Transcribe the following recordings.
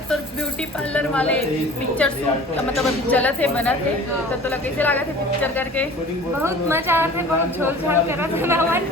तो beauty parlour वाले picture shoot मतलब अभी चला थे बना थे तो तोला कैसे लगा थे पिक्चर करके बहुत मजा आ रहा थे बहुत झोल झाल करा था ना मन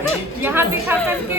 यहाँ दिखा करके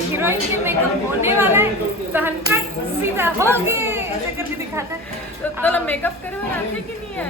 हीरोइन के मेकअप होने वाला है तो हल्का सीधा हो गए ऐसे करके दिखाता तो तोला मेकअप करे आते कि नहीं है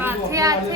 आते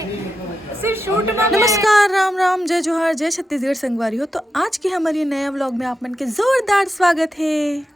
सिर्फ शूट में। नमस्कार, राम राम, जय जोहार, जय छत्तीसगढ़ संगवारी हो। तो आज के हमारे नया व्लॉग में आप मन के जोरदार स्वागत है।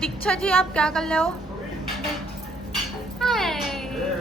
दीक्षा जी, आप क्या कर रहे हो?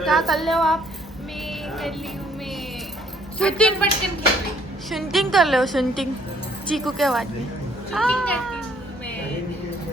क्या कर रहे हो आप? मैं कर ली हूँ मैं शूटिंग पटकन खेल रही शूटिंग कर रहे हो? शूटिंग चीकू के आवाज में शूटिंग करती हूँ मैं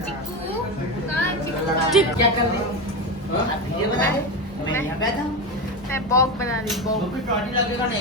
चिक्कू कहाँ चिक्कू क्या कर रही ये बता दे। मैं यहाँ बैठा हूँ। मैं बॉग बना रही बॉग तो फिर ट्रॉली लगेगा ना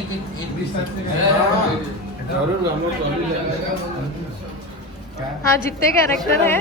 हाँ जितने कैरेक्टर है।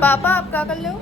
पापा आप क्या कर रहे हो?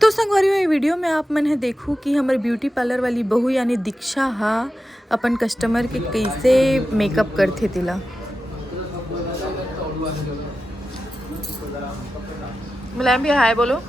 तो संगवारी ये वीडियो में आप मन है देखू कि हमारे ब्यूटी पार्लर वाली बहू यानी दीक्षा हा अपन कस्टमर के कैसे मेकअप करथे तिला। मुलायम भी हाय बोलो।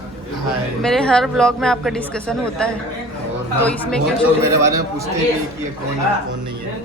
मेरे हर व्लॉग में आपका डिस्कशन होता है तो इसमें क्यों तो मेरे बारे में पूछते हैं कि ये कौन है कौन नहीं है।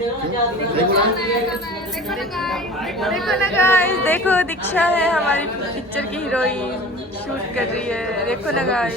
देखो ना गाइस, देखो दीक्षा है हमारी पिक्चर की हीरोइन, शूट कर रही है। देखो ना गाइस,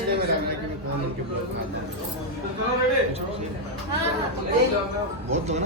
बहुत लोग ना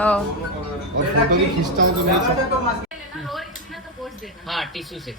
आओ और फोटो भी खींचता हूँ तो मैं हाँ टिश्यू से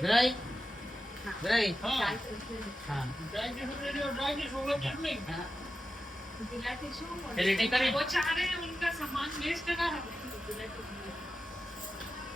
ड्राई ड्राई हाँ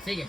ठीक है।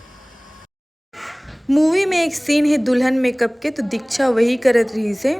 मूवी में एक सीन है दुल्हन मेकअप के, तो दीक्षा वही करत रही से।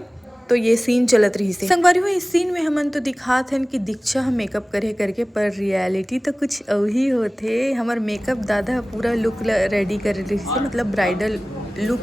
तो ये सीन चलत रही से संगवारी हुआ। इस सीन में हमन तो दिखात हन कि दीक्षा हम मेकअप करे करके, पर रियलिटी तो कुछ वही होते। हमार मेकअप दादा पूरा लुक रेडी करे रही से, मतलब ब्राइडल लुक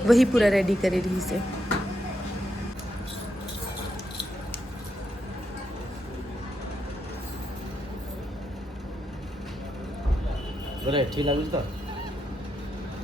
वही पूरा रेडी करे रही से। बोले ठीक लगुच तो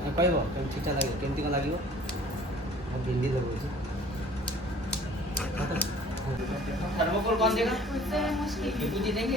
कहब कम ठीक ठाक लगे केमती कौन लगे भिंडी लगुच थर्मोकोल कौन देगा जी देंगे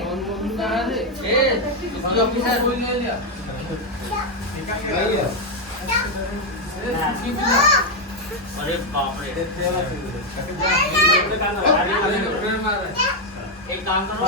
अरे बाप रे एक काम करो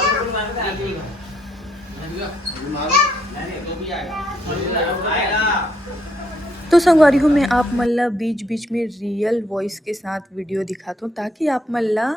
तो संगवारी हूँ मैं आप मल्ला बीच बीच में रियल वॉइस के साथ वीडियो दिखाता हूँ ताकि आप मल्ला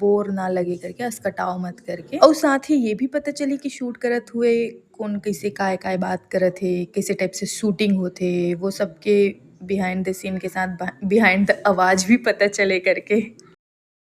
बोर ना लगे करके, अस्कटाव मत करके। और साथ ही ये भी पता चले कि शूट करत हुए कौन कैसे काय काय बात करत है, कैसे टाइप से शूटिंग होते, वो सबके बिहाइंड द सीन के साथ बिहाइंड द आवाज भी पता चले करके।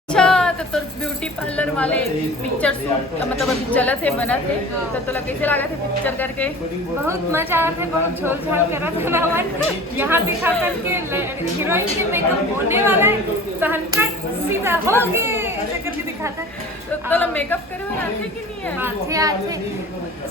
अच्छा तो ब्यूटी पार्लर वाले पिक्चर शूट मतलब अभी चला थे बना थे तो तोला कैसे लगा थे पिक्चर करके बहुत मजा आ रहा थे बहुत झोल झाल करा था ना मन यहाँ दिखा करके हीरोइन के मेकअप होने वाला है तो हल्का सीधा हो गए ऐसे करके दिखाता तो तोला मेकअप करे आते कि नहीं है आते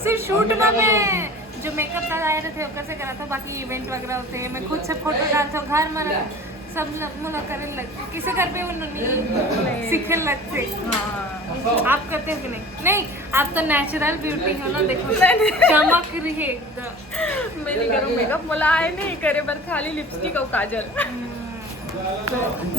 सिर्फ शूट में मैं जो मेकअप लगाए रहे थे वो कैसे करा था, बाकी इवेंट वगैरह होते हैं मैं खुद से फोटो डालता हूँ घर में सब मुला करने लगते किसी घर पे उन्होंने सीखने लगते। हाँ आप करते हो कि नहीं? नहीं आप तो नेचुरल ब्यूटी हो ना, देखो चमक रही है एकदम। मैं नहीं करूँ मेकअप, मुला आए नहीं करे बस खाली लिपस्टिक और काजल।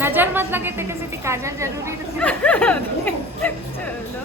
नजर मत लगे थे किसी की काजल जरूरी चलो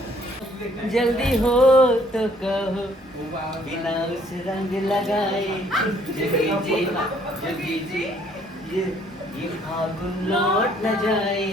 जल्दी हो तो कहो बिना उस रंग लगाए जोगी जी ये फागुन लौट न जाए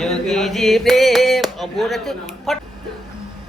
जोगी जी प्रेम अबूरत फट।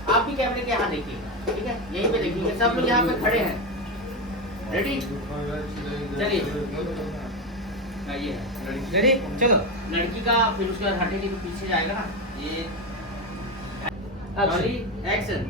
आप भी कैमरे के यहाँ देखिए, ठीक है? यहीं पे देखिए, सब लोग यहाँ पे खड़े हैं। रेडी? चलिए रेडी चलो। लड़की का फिर उसके बाद हटेगी तो पीछे जाएगा ना ये। एक्शन।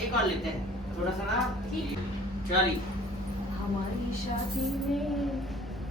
एक और लेते हैं थोड़ा सा ना। चलिए। हमारी शादी में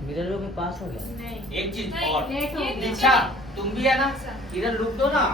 मिरर में पास हो गया। नहीं एक चीज नहीं, और लेट हो गया। निशा तुम भी है ना, इधर रुक दो ना।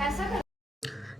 ऐसा कर।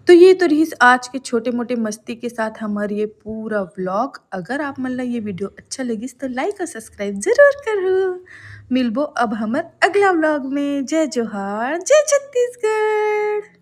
तो ये तो रही आज के छोटे मोटे मस्ती के साथ हमारी ये पूरा व्लॉग। अगर आप मन ला ये वीडियो अच्छा लगिस तो लाइक और सब्सक्राइब जरूर करो। मिलबो अब हमर अगला व्लॉग में। जय जोहार, जय छत्तीसगढ़।